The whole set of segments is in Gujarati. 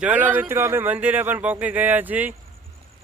જોઈ લો મિત્રો, અમે મંદિરે પણ પહોંચી ગયા છીએ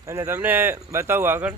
અને તમને બતાવું આગળ.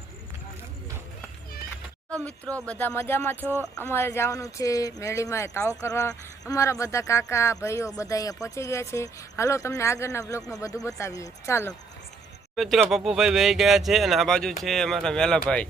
તો મિત્રો બધા મજામાં છો? અમારે જવાનું છે મેળીમાં તાવ કરવા. અમારા બધા કાકા ભાઈઓ બધા અહીંયા પહોંચી ગયા છે. હાલો તમને આગળના બ્લોગમાં બધું બતાવીએ. ચાલો મિત્રો, પપ્પુભાઈ બેહી ગયા છે અને આ બાજુ છે અમારા મેલાભાઈ.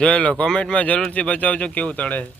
જોઈ લો, કોમેન્ટમાં જરૂરથી બતાવજો કેવું તળે છે.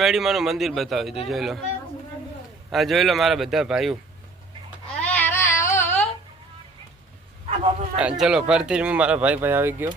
મેળીમાનું મંદિર બતાવી દો. જોઈ લો, હા જોઈ લો મારા બધા ભાઈઓ. ચલો ફરતી હું મારા ભાઈ આવી ગયો.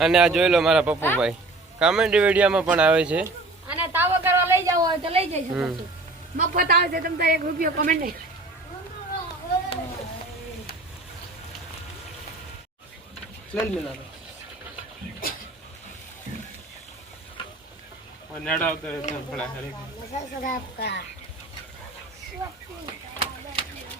અને આ જોઈ લો મારા પપ્પુભાઈ કોમેડી વિડીયોમાં પણ આવે છે. અને તાવો કરવા લઈ જાવ હોય તો લઈ જઈ શકો છો. મફત આવે છે, તમને 1 રૂપિયો કમેન્ટ નહીં.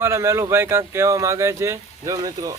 મારા મેલુભાઈ કાંક કહેવા માંગે છે. જો મિત્રો,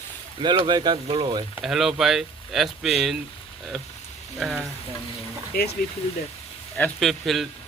મેલુભાઈ કાંક બોલો હોય. હેલો ભાઈ, એસપી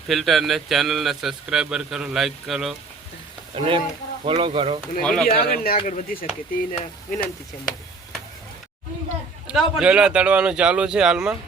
ફિલ્ટર ને ચેનલ ને સબસ્ક્રાઇબર કરો, લાઈક કરો અને ફોલો કરો. આગળ વધી શકે તેની વિનંતી છે અમારી. જોઈ લો, તળવાનું ચાલુ છે હાલમાં.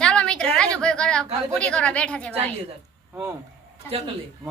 ચાલો મિત્રો, રાજુભાઈ પૂરી કરવા બેઠા છે.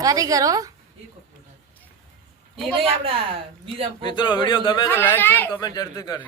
કારીગરો મિત્રો, વિડીયો ગમે તો લાઈક શેર કમેન્ટ જરૂર કરજો.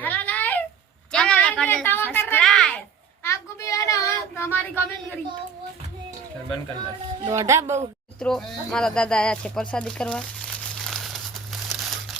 आपको भी है ना हमारी कमेंट करी બંધ કરી દે. દોઢા બહુ મિત્રો, મારા દાદા આયા છે પ્રસાદી કરવા.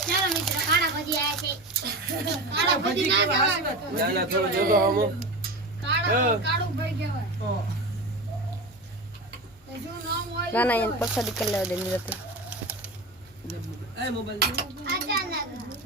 ચાલો મિત્રો, કાળા ભજી આયા છે. કાળા ભજી ના કહેવાય, ના ના, થોડું જોતો આમો. કાળું ભાઈ કહેવાય. શું નામ હોય? ના ના, એને પ્રસાદી કરી લેવા દે નિરતે. અચાનક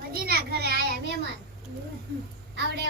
ભજીના ઘરે આયા મહેમાન. આવડે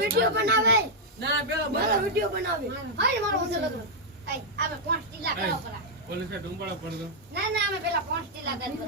વિડિયો બનાવે. ના પેલા વિડિયો બનાવે. હાય મારો ઊંધો લગડો. આય આમે 5 ટીલા કરો પરા. પોલીસે ડુંબળા પડ દો. ના ના, અમે પેલા 5 ટીલા કરી.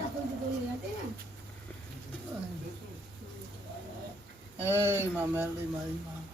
એય મામેલી મારી માં.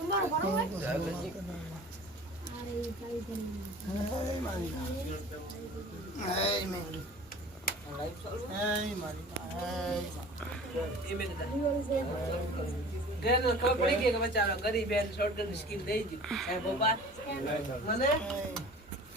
અમારો ભણો હોય. ગરીબ શોર્ટકટ સ્કીમ દઈ દીધી પપ્પા મને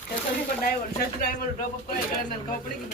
સબસ્ક્રાઇબર ટોપ અપ કરે ખબર પડી ગઈ.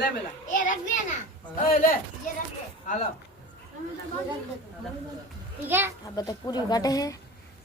લે બેલા એ રખ દે ના. ઓય લે ये रख दे. હાલો. ठीक है. આ બધા પૂરી કાઢે છે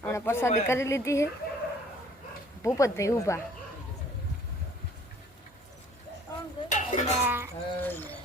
અને પ્રસાદી કરી લીધી છે. ભૂપતભાઈ ઊભા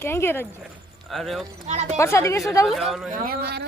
ક્યાં ગયો રજ? અરે પ્રસાદી વેચવા જાવું?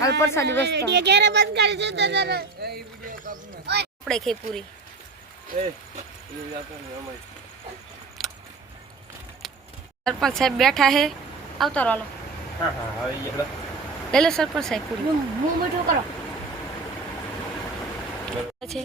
હાલ પ્રસાદી વેચતા ये घेरे बंद कर दे तो जरा. આપણે ખાઈ પૂરી. સરપંચ સાહેબ બેઠા છે, આવતા રહો. હા હા, આવી ગયો. લઈ લો સરપંચ સાહેબ પૂરી. मुंह मीठो करो. છે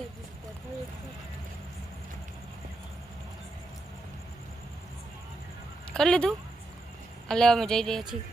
કરી લીધું. હાલે અમે જઈ રહ્યા છીએ.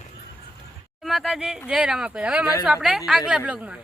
જય માતાજી, જય રામાપીર. હવે મળશું આપણે આગલા બ્લોગમાં.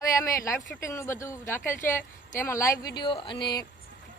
હવે અમે લાઈવ શૂટિંગનું બધું રાખેલ છે, તેમાં લાઈવ વિડીયો અને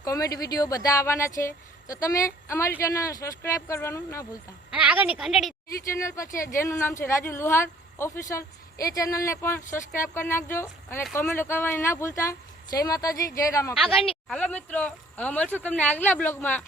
કોમેડી વિડીયો બધા આવવાના છે. તો તમે અમારી ચેનલ સબસ્ક્રાઇબ કરવાનું ના ભૂલતા. અને આગળની ઘંટડી બીજી ચેનલ પર છે જેનું નામ છે રાજુ લુહાર ઓફિશિયલ. એ ચેનલને પણ સબસ્ક્રાઇબ કરી નાખજો અને કોમેન્ટ કરવાની ના ભૂલતા. જય માતાજી, જય રામાપીર. આગળની હાલો મિત્રો, હવે મળશું તમને આગલા બ્લોગમાં.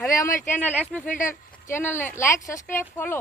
હવે અમારી ચેનલ એસપી ફિલ્ટર ચેનલને લાઈક, સબસ્ક્રાઇબ, ફોલો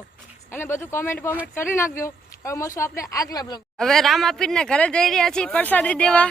અને બધું કોમેન્ટ કરી નાખજો. હવે મળશું આપણે આગલા બ્લોગ. હવે રામાપીરને ઘરે જઈ રહ્યા છીએ પ્રસાદી દેવા.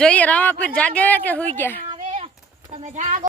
જોઈએ રામાપીર જાગે કે હુઈ ગયા. આવે તમે જાગો.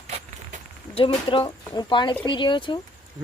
જો મિત્રો, હું પાણી પી રહ્યો છું.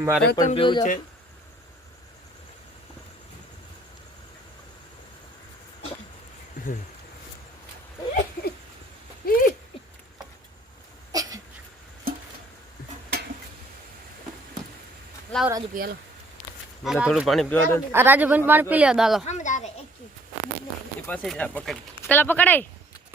મારે પણ પીવું છે. લાવ રાજુભાઈ હાલો મને થોડું પાણી પીવા દો. આ રાજુભાઈ પાણી પી લ્યો હાલો સમજારે એક એ પાસે જા પકડ. પેલા પકડાય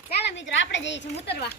ચાલો મિત્રો આપણે જઈએ છીએ ઉતરવા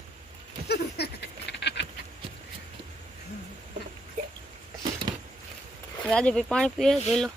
રાજુભાઈ પાણી પીએ જોઈ લો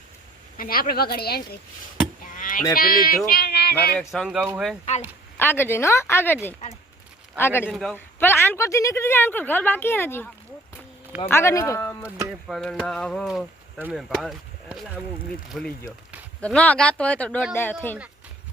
અને આપણે પકડી એન્ટ્રી મેં પી લીધું. મારે એક સોંગ ગાવું છે. હાલે આગળ જઈને હો આગળ જઈને આગળ જઈને ગાવું. પેલા આનકોર થી નીકળી જાય આનકોર ઘર બાકી હે હજી આગળ નીકળો. બાબા રામ દે પરણાવો તમે એલા હું ગીત ભૂલી ગયો. તો ન ગાતો હોય તો દોડ દે થઈને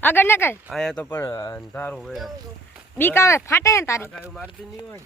આગળ ને કઈ આયા તો પણ અંધારું હોય. બીક આવે ફાટે ને તારી કાયું મારતી નહીં હોય.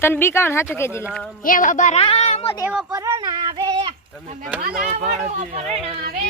તને બીક આવે ને સાચું કહી દીધું હે બાબા રામ દેવ પરણાવે તમે માલા વડો પરણાવે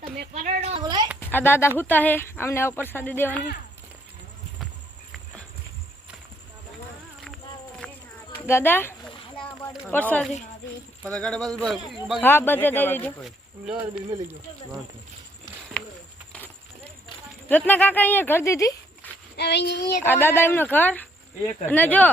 તમે પરણો બોલે આ દાદા હુતા હે અમને આવો પ્રસાદી દેવાની દાદા પ્રસાદી હા બધે દઈ દીધું રત્ના કાકા અહીંયા ઘર દીધી હવે અહીંયા આ દાદા એમનું ઘર એક જ અને જો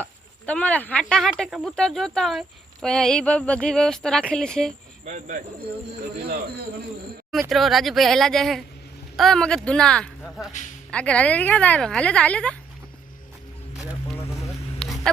તમારે હાટા હાટે કબૂતર જોતા હોય તો અહીંયા એ બધી વ્યવસ્થા રાખેલી છે મિત્રો રાજુભાઈ હેલા જાય હે મગજ ધુના આગળ હાલે ક્યાં તારો હાલે તા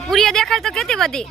પૂરિયા દેખાય તો કેટલી બધી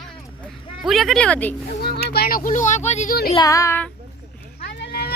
પૂરિયા કેટલી બધી બાયણો ખુલ્લું આંખો દીધું ને લા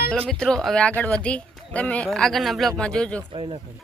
ચાલો મિત્રો હવે આગળ વધી તમે આગળના બ્લોકમાં જોજો કઈ ના કરી.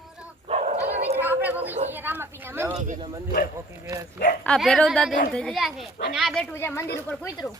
ચાલો મિત્રો આપણે પહોંચી છીએ રામાપીના મંદિરે એના મંદિરે પહોંચી ગયા છીએ. આ ભૈરવ દાદા થઈ જાય મજા છે અને આ બેઠું છે મંદિર ઉપર કૂતરું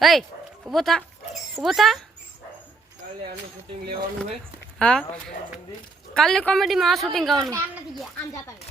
હે ઉભો થા કાલે આનું શૂટિંગ લેવાનું છે. હા આ મંદિર. કાલની કોમેડીમાં આ શૂટિંગ કરવાનું આમ નથી ગયા આમ જતા રહે.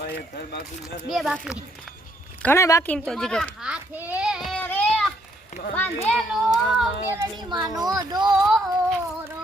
આ એક ઘર બાકી છે. બે બાકી ઘણા બાકી એમ તો હજી ઘર. હાથે રે બાંધેલો મેરડી માનો દોરો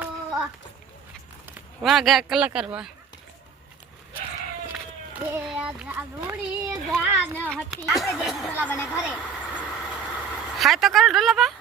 વાહ ગયા કલાકાર વાહ એ જાગુડી જાન હતી આપણે જે ઢોલા બને ઘરે હાય તો કરો ઢોલા બા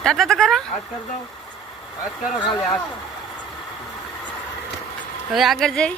ટાટા તો કરો હાથ કર દો. હાથ કરો ખાલી હાથ. હવે આગળ જઈ